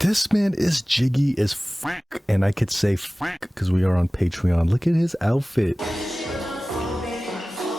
This man is jiggy as fuck, and I could say fuck because we are on Patreon. Look at his outfit.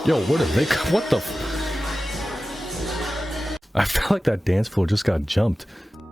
Yo, where did they come? What the I felt like that dance floor just got jumped.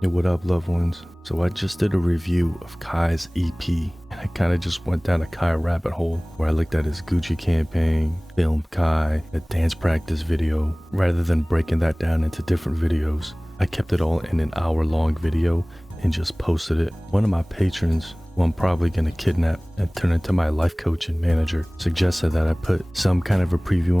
Hey, what up, loved ones? So I just did a review of Kai's EP, and I kind of just went down a Kai rabbit hole where I looked at his Gucci campaign, filmed Kai, a dance practice video. Rather than breaking that down into different videos, I kept it all in an hour-long video and just posted it. One of my patrons, who I'm probably gonna kidnap and turn into my life coach and manager, suggested that I put some kind of a preview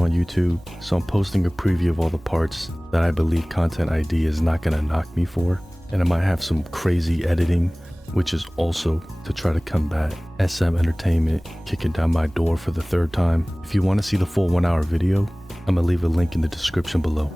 on YouTube. So I'm posting a preview of all the parts that I believe Content ID is not gonna knock me for. And I might have some crazy editing, which is also to try to combat SM Entertainment kicking down my door for the third time. If you want to see the full 1 hour video, I'm gonna leave a link in the description below.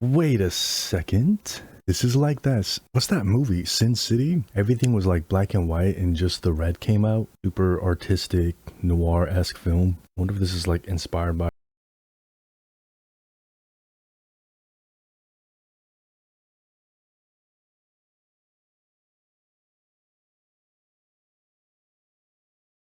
Wait a second. This is like that. What's that movie? Sin City? Everything was like black and white and just the red came out. Super artistic, noir-esque film. I wonder if this is like inspired by.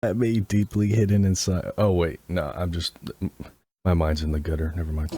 That may be deeply hidden inside. Oh wait, no, I'm just, my mind's in the gutter. Never mind.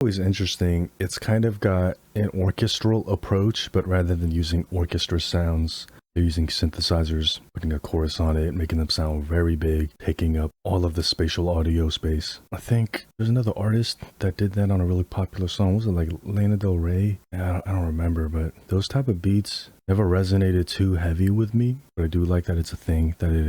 Always interesting. It's kind of got an orchestral approach, but rather than using orchestra sounds, they're using synthesizers, putting a chorus on it, making them sound very big, taking up all of the spatial audio space. I think there's another artist that did that on a really popular song. Was it like Lana Del Rey? I don't remember, but those type of beats never resonated too heavy with me. But I do like that it's a thing, that it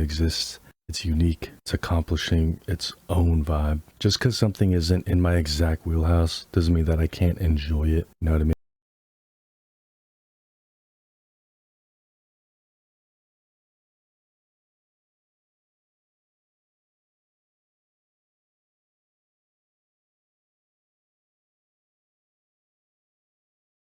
exists. It's unique. It's accomplishing its own vibe. Just because something isn't in my exact wheelhouse doesn't mean that I can't enjoy it. You know what I mean?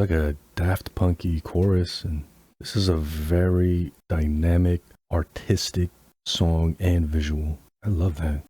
Like a Daft Punky chorus, and this is a very dynamic, artistic song and visual. I love that.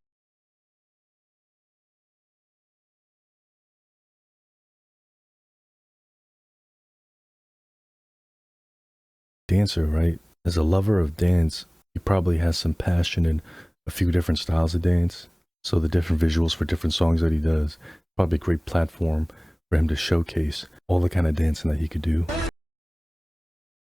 Dancer, right? As a lover of dance, he probably has some passion in a few different styles of dance. So the different visuals for different songs that he does, probably a great platform for him to showcase all the kind of dancing that he could do.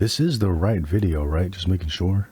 This is the right video, right? Just making sure.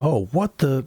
Oh, what the?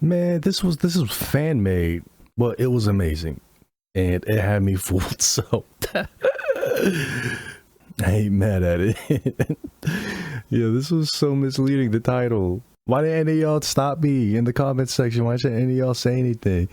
Man, this was fan made. Well, it was amazing, and it had me fooled. So I ain't mad at it. Yeah, this was so misleading. The title. Why didn't any of y'all stop me in the comment section? Why didn't any of y'all say anything?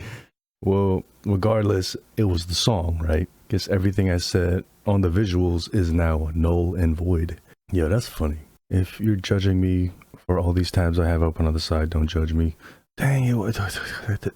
Well, regardless, it was the song, right? Guess everything I said on the visuals is now null and void. Yeah, that's funny. If you're judging me for all these tabs I have open on the side, don't judge me. Dang it,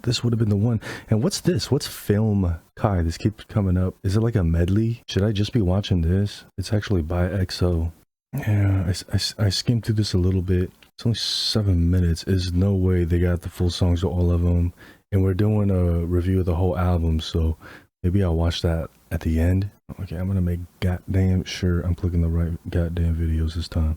this would have been the one. And what's this? What's Film Kai? This keeps coming up. Is it like a medley? Should I just be watching this? It's actually by EXO. Yeah, I skimmed through this a little bit. It's only 7 minutes. There's no way they got the full songs of all of them. And we're doing a review of the whole album, so maybe I'll watch that at the end. Okay, I'm gonna make goddamn sure I'm clicking the right goddamn videos this time.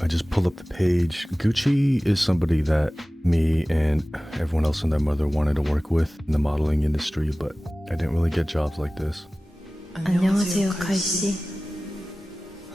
I just pulled up the page. Gucci is somebody that me and everyone else and their mother wanted to work with in the modeling industry, but I didn't really get jobs like this. 안녕하세요, 카이씨.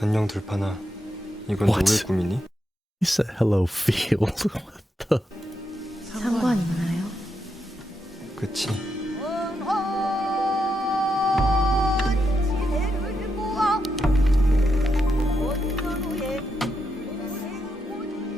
안녕 들판아. 이건 What? 누구의 꿈이니? He said hello field. What the? 상관 있나요? 그치.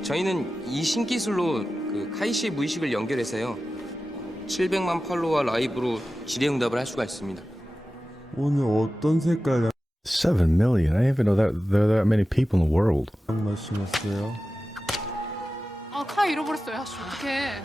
저희는 이 신기술로 그 카이 씨의 무의식을 연결해서요. 700만 팔로워 라이브로 질의응답을 할 수가 있습니다. 오늘 어떤 색깔 7 million. I didn't even know that there are that many people in the world. 양말 신었어요? 아, 카이 잃어버렸어요. 아씨, 어떡해.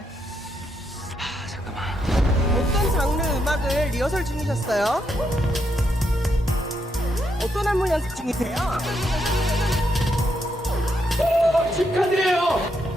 어떤 장르 음악을 리허설 중이셨어요? 어떤 안무 연습 중이세요?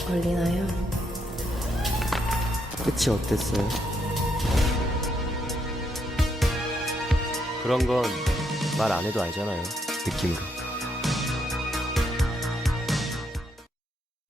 걸리나요? 끝이 어땠어요? 그런 건 말 안 해도 알잖아요. 느낌으로.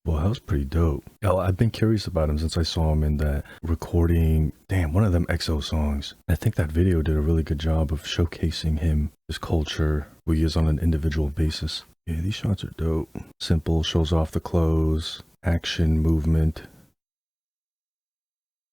Well, that was pretty dope. Oh, I've been curious about him since I saw him in that recording. Damn, one of them EXO songs. I think that video did a really good job of showcasing him, his culture, who he is on an individual basis. Yeah, these shots are dope. Simple, shows off the clothes, action, movement,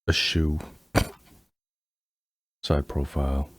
a shoe, side profile,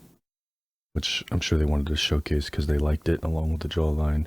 which I'm sure they wanted to showcase because they liked it along with the jawline.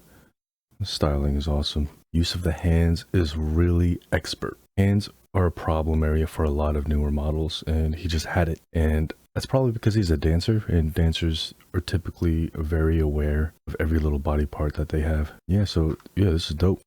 The styling is awesome. Use of the hands is really expert. Hands are a problem area for a lot of newer models, and he just had it. And that's probably because he's a dancer, and dancers are typically very aware of every little body part that they have. Yeah, so yeah, this is dope.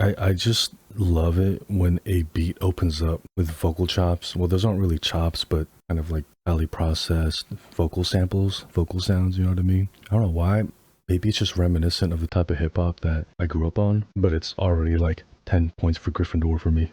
I just love it when a beat opens up with vocal chops. Well, those aren't really chops, but kind of like highly processed vocal samples, vocal sounds, you know what I mean? I don't know why. Maybe it's just reminiscent of the type of hip-hop that I grew up on, but it's already like 10 points for Gryffindor for me.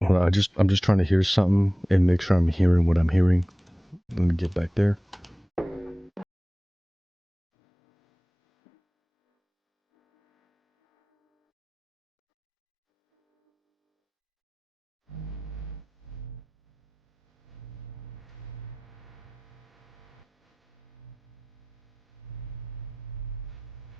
Well, I'm just trying to hear something and make sure I'm hearing what I'm hearing. Let me get back there.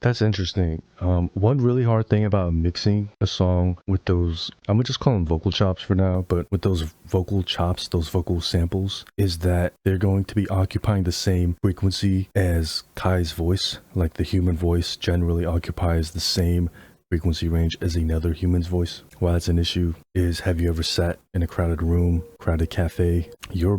That's interesting. One really hard thing about mixing a song with those, I'm gonna just call them vocal chops for now, but with those vocal chops, those vocal samples, is that they're going to be occupying the same frequency as Kai's voice. Like the human voice generally occupies the same frequency range as another human's voice. Why that's an issue is, have you ever sat in a crowded room, crowded cafe? Your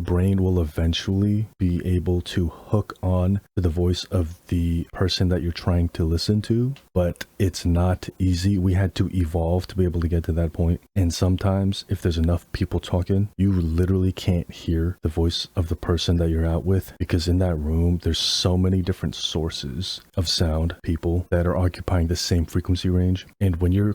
brain will eventually be able to hook on to the voice of the person that you're trying to listen to, but it's not easy. We had to evolve to be able to get to that point. And sometimes if there's enough people talking, you literally can't hear the voice of the person that you're out with, because in that room, there's so many different sources of sound, people that are occupying the same frequency range. And when you're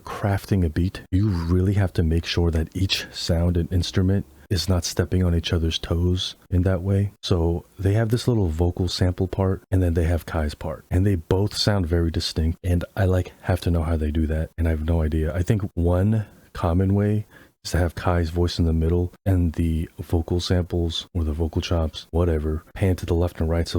crafting a beat, you really have to make sure that each sound and instrument is not stepping on each other's toes in that way. So they have this little vocal sample part, and then they have Kai's part, and they both sound very distinct, and I like have to know how they do that, and I have no idea. I think one common way is to have Kai's voice in the middle and the vocal samples or the vocal chops, whatever, pan to the left and right, so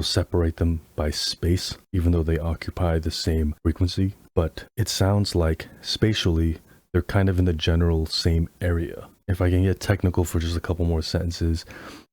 separate them by space, even though they occupy the same frequency. But it sounds like spatially they're kind of in the general same area. If I can get technical for just a couple more sentences,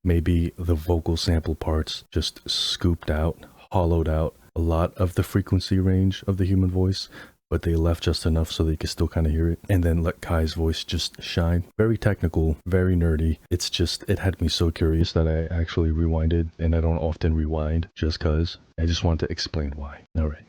maybe the vocal sample parts just scooped out, hollowed out a lot of the frequency range of the human voice, but they left just enough so that you can still kind of hear it, and then let Kai's voice just shine. Very technical, very nerdy. It's just, it had me so curious that I actually rewinded, and I don't often rewind just cause. I just wanted to explain why. All right.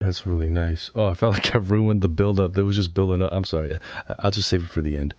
That's really nice. Oh, I felt like I ruined the build up. That was just building up. I'm sorry. I'll just save it for the end.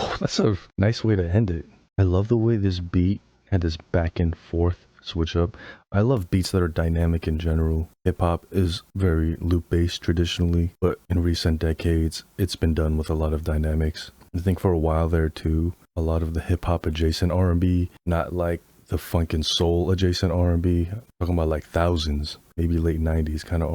Oh, that's a nice way to end it. I love the way this beat had this back and forth switch up. I love beats that are dynamic in general. Hip hop is very loop based traditionally, but in recent decades, it's been done with a lot of dynamics. I think for a while there too, a lot of the hip hop adjacent R&B, not like the funk and soul adjacent R&B, talking about like thousands, maybe late 90s kind of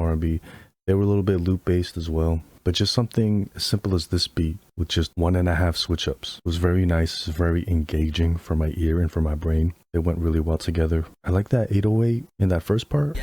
R&B, they were a little bit loop based as well. But just something as simple as this beat with just 1.5 switch ups was very nice, very engaging for my ear and for my brain. They went really well together. I like that 808 in that first part.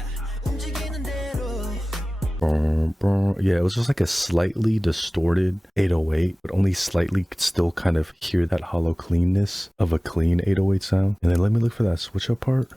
Yeah, it was just like a slightly distorted 808, but only slightly could still kind of hear that hollow cleanness of a clean 808 sound. And then let me look for that switch up part.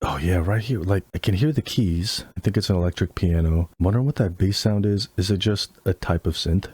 Oh yeah, right here. Like, I can hear the keys. I think it's an electric piano. I'm wondering what that bass sound is. Is it just a type of synth?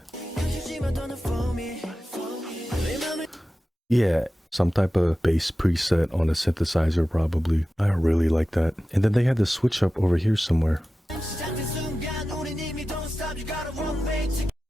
Yeah, some type of bass preset on a synthesizer probably. I really like that. And then they had the switch up over here somewhere.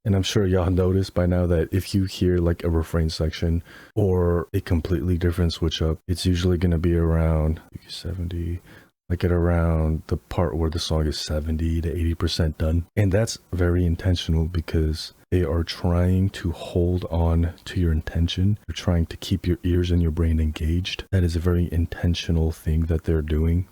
And I'm sure y'all noticed by now that if you hear like a refrain section or a completely different switch up, it's usually going to be around 70, like at around the part where the song is 70 to 80% done. And that's very intentional because They are trying to hold on to your intention. They're trying to keep your ears and your brain engaged. That is a very intentional thing that they're doing.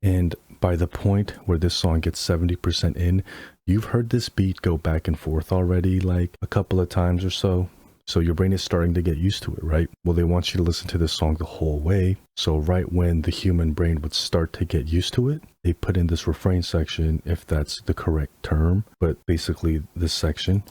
And by the point where this song gets 70% in, you've heard this beat go back and forth already like a couple of times or so. So your brain is starting to get used to it, right? Well, they want you to listen to this song the whole way. So right when the human brain would start to get used to it, they put in this refrain section, if that's the correct term, but basically this section.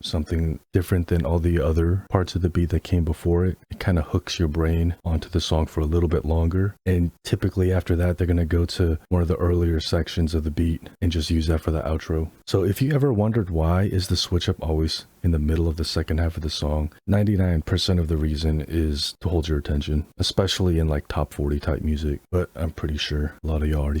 Something different than all the other parts of the beat that came before it. It kind of hooks your brain onto the song for a little bit longer. And typically after that, they're going to go to one of the earlier sections of the beat and just use that for the outro. So if you ever wondered why is the switch up always in the middle of the second half of the song, 99% of the reason is to hold your attention, especially in like top 40 type music. But I'm pretty sure a lot of y'all already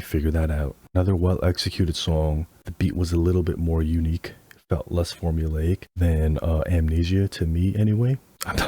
figured that out. Another well executed song. The beat was a little bit more unique. Felt less formulaic than Amnesia to me anyway. I'm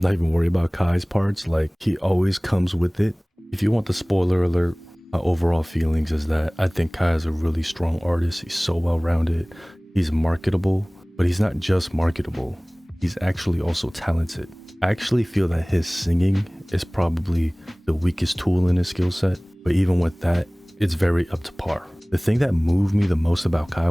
not even worried about Kai's parts. Like, he always comes with it. If you want the spoiler alert, my overall feelings is that I think Kai is a really strong artist. He's so well rounded. He's marketable, but he's not just marketable. He's actually also talented. I actually feel that his singing is probably the weakest tool in his skill set, but even with that, it's very up to par. The thing that moved me the most about Kai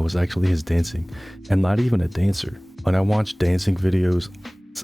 was actually his dancing. I'm not even a dancer. When I watch dancing videos,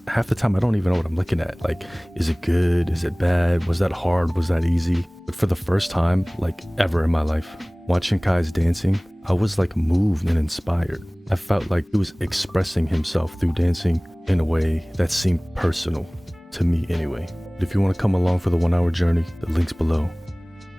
half the time I don't even know what I'm looking at. Like, is it good? Is it bad? Was that hard? Was that easy? But for the first time, like ever in my life, watching Kai's dancing, I was like moved and inspired. I felt like he was expressing himself through dancing in a way that seemed personal to me anyway. But if you want to come along for the 1 hour journey, the link's below.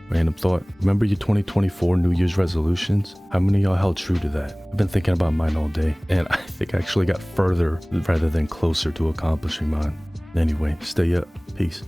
Random thought. Remember your 2024 New Year's resolutions? How many of y'all held true to that? I've been thinking about mine all day, and I think I actually got further rather than closer to accomplishing mine. Anyway, stay up. Peace.